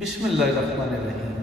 बिस्मिल्लाहिर्रहमानिर्रहीम।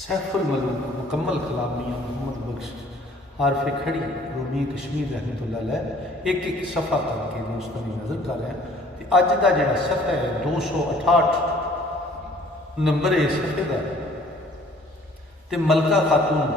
सैफुल मलूक मुकम्मल कलाम मियां मोहम्मद बख्श हारफ खड़ी रूमी कश्मीर रहमतुल्लाह अलैह एक एक सफ़ा करके दोस्तों की नज़र कर रहे हैं। तो अज का जोड़ा सफ़ा है 268 नंबर है सफ़े का। तो मलका खातून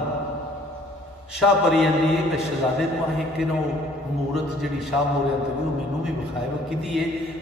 शाह परी आंदी है मैं शहजादे को अं कि मूरत जी शाह मोरिया तो भी मैनू भी विखाए वो कि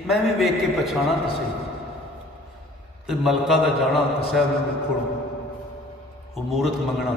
मैं भी वेख के पछाणा तो सही। तो मलका का जाना तो साहब को मूरत मंगना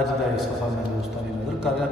अज का यह सफ़ा मैं दोस्तों की नज़र कर रहा।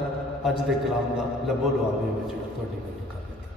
अज के कलाम का लबो लुआबे में जो थोड़ी गल कर दिता।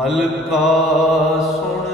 मलका सुन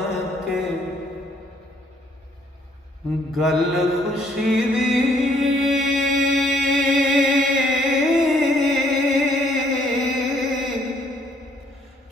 के गल खुशी दी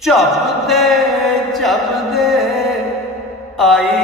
झपदे आई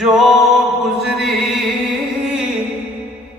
जो गुजरी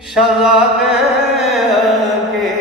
शहजादे के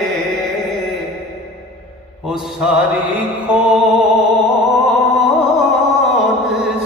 वो सारी खोज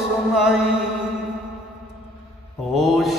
सुनाई। ओ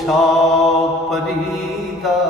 शाह परी दा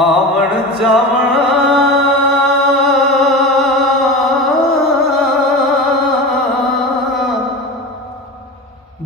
आवन जावन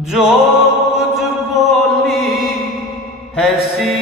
जो कुछ बोली है सी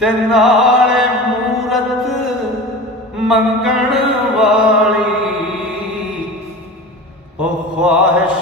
ते नाले मूरत मंगण वाली ओ ख्वाहिश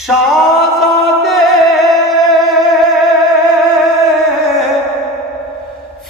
शाहज़ादे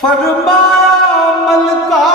फरमा मलका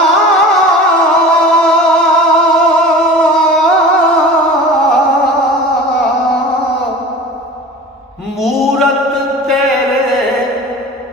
मूरत तेरे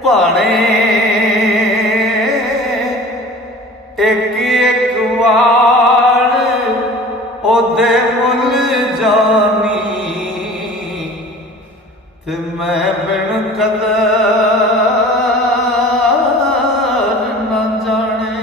भाने एक एक वाल ओदे मुल जानी ते मैं बिन कदर न जाने।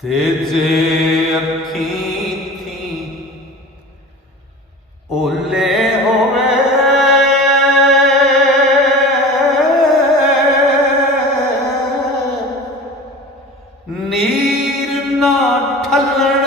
ते जे अखी थी ओले होवे नीर ना ठलन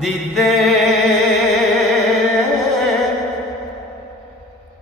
दीदे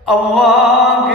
अवांग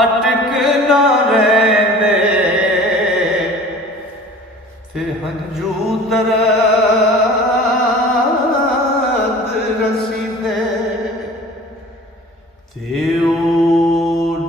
अटक न रहंदे ते हंजू दर्द रसीदे ते ओ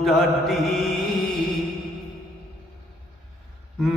डाडी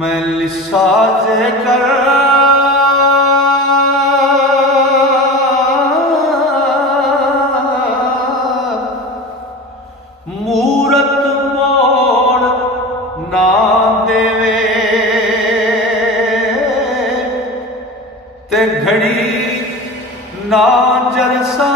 मैं लिसाजे कर मूरत मोड़ ना देवे ते घड़ी ना जरसा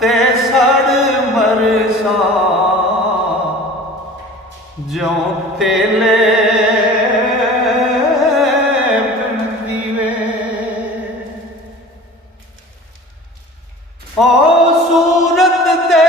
ते सड़ मरसा जो तेले ओ सूरत ते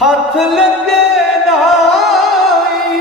हाथ लगे नाई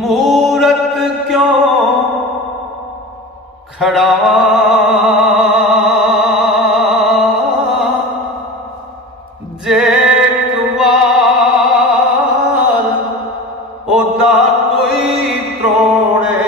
मूरत क्यों खड़ा जे ओदा कोई त्रोड़े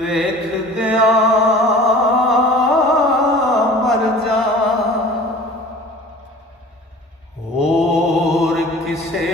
वेख दिया मर जा। और किसे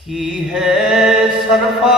की है सरफा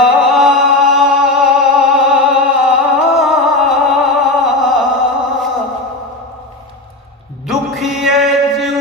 दुखिए जू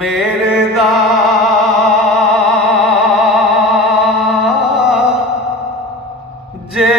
मेरे दा जे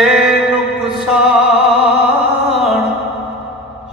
नुकसान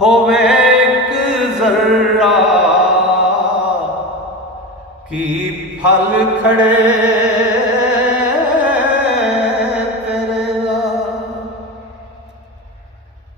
होवे एक जर्रा की फल खड़े तेरे दा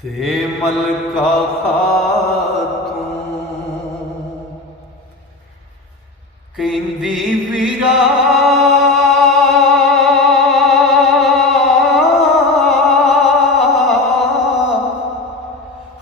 ते मलका खातूं कहंदी वीरा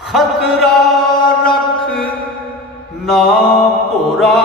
खतरा रख ना भोरा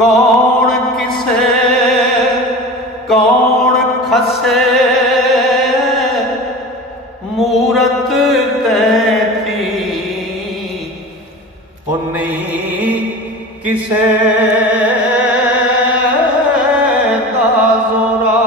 कौन किसे कौन खसे मूरत तैथी ओ नहीं किसे दा जोरा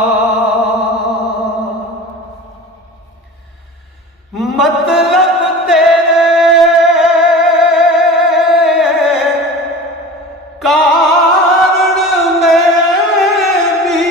मतलब तेरे कारण में भी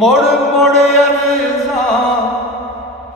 मुड़ मुड़ अर्ज़ा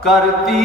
करती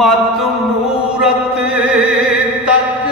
मत मूरत तक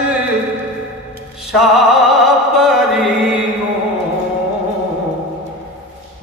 शापरी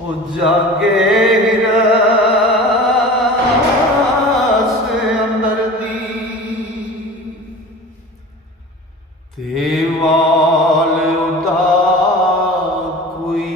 ओ जागे रस अंदर दी ते वाल उदा कोई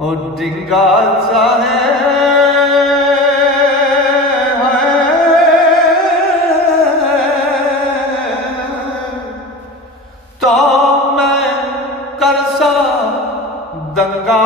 ओ डिंगा चाहे तो मैं करसा दंगा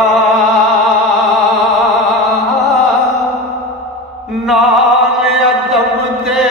नाल अदब दे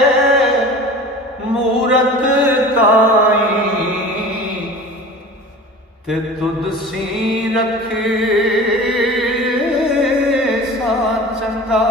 मूरत ताई ते तुद सी रख सा चंगा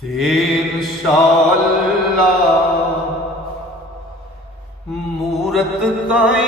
ते इंशाअल्लाह मूरत ताई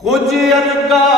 कुछ अरगा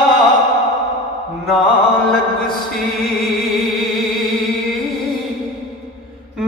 ना लगसी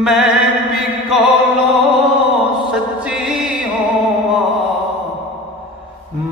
मैं भी कौलो सच्ची होवा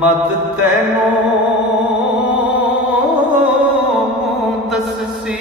मत तैनो दससी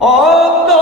ओ तो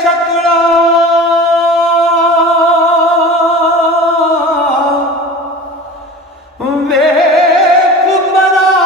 शकला वेख बराबर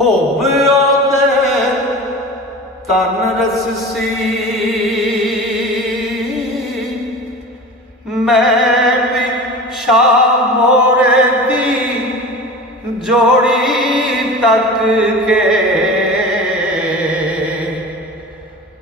होबियो दे तन रससी मैं भी शाह मोरे दी जोड़ी तक के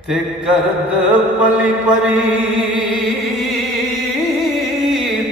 ते करद पली परी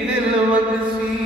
दिल वगसी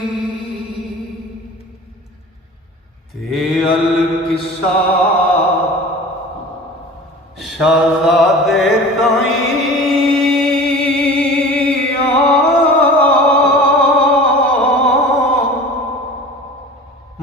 ते अल किस्सा शहजादे ताई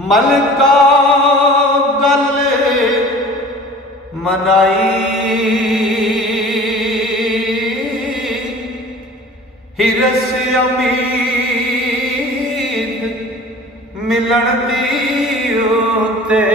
मलका गल मनाई हिरस अमीद मिलन दी उते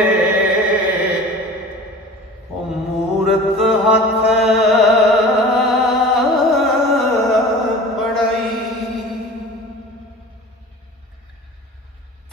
ओ मूरत हथ बड़ाई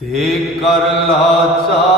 ते कर लाचारी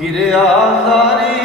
गिरया जारी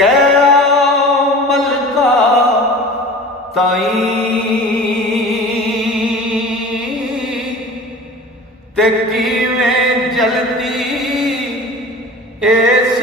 क्या मलका ताई ते किवें जलती इस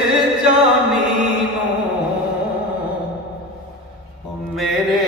जानी नूं मेरे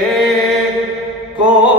कोल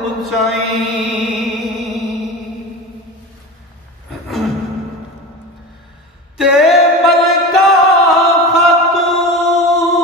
पुचाई ते मलका खातून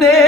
ने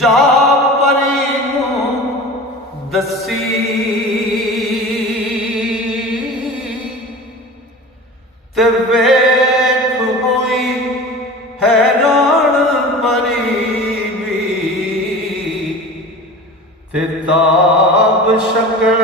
जा परी दसी ते वेख होई हैरान परी भी ते ताब शक्ल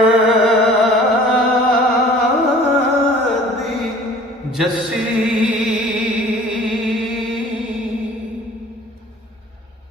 दी जसी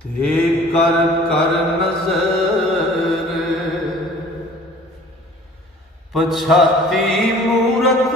ते कर कर नजर पछाती मूरत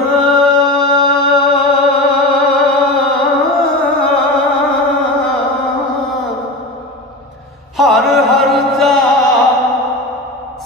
हर हर जा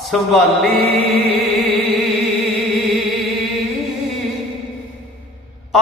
संभाली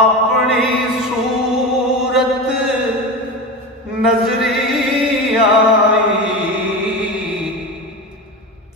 अपनी सूरत नजरी आई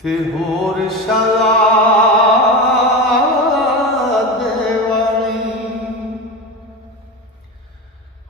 ते होर शगाद वाली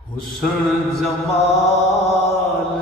हुस्न जमाल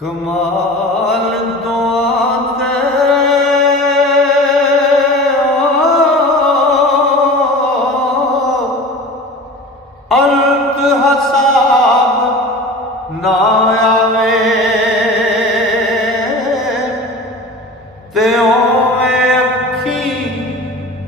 कमाल दुआ अंत हसाब ना आवे ते ओवे अखी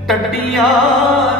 टड्डियां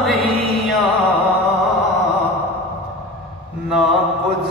रहियां ना कुछ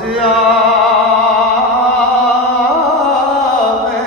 आवे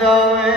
जावे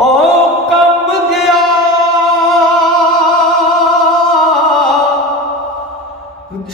ओ कंब गया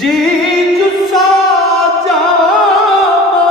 जी जुस्सा जामा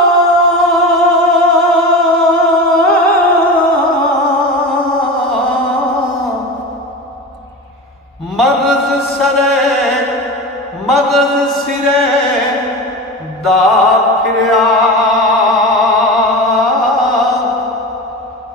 मगज सरे मगज सिरे दा फिरया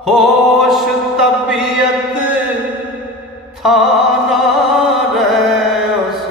होश तबीयत थाना रहे उस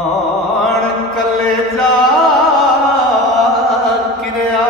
आण कलेजा किरया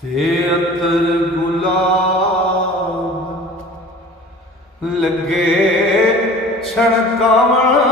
ते अतर गुलाब लगे छणकावण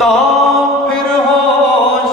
ता फिर होश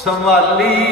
संभाली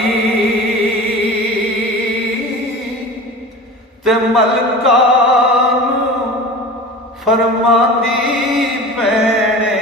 ते मलका फरमांदी पैने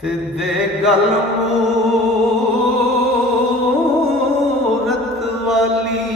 ते दे गल मूरत वाली।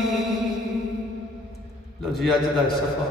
लो जी अज का सफ़ा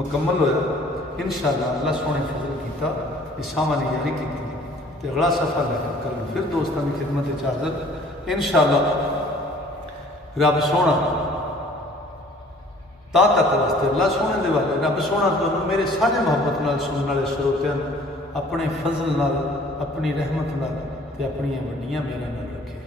मुकम्मल होया इंशाअल्लाह अल्लाह सोने फजल किया इसामा ने यारी की ते अगला सफ़ा लैकर कल फिर दोस्तों की खिदमत इजाजत इंशाअल्लाह रब सोना ता तक वास्ते अल्लाह सोने दे वाले रब सोना तो मेरे सारे मुहब्बत नाल सुनने वाले श्रोतियां अपने फजल नाल अपनी रहमत नाल ते अपनी वड्डियां मेहरां नाल रखे।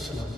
अस्सलाम।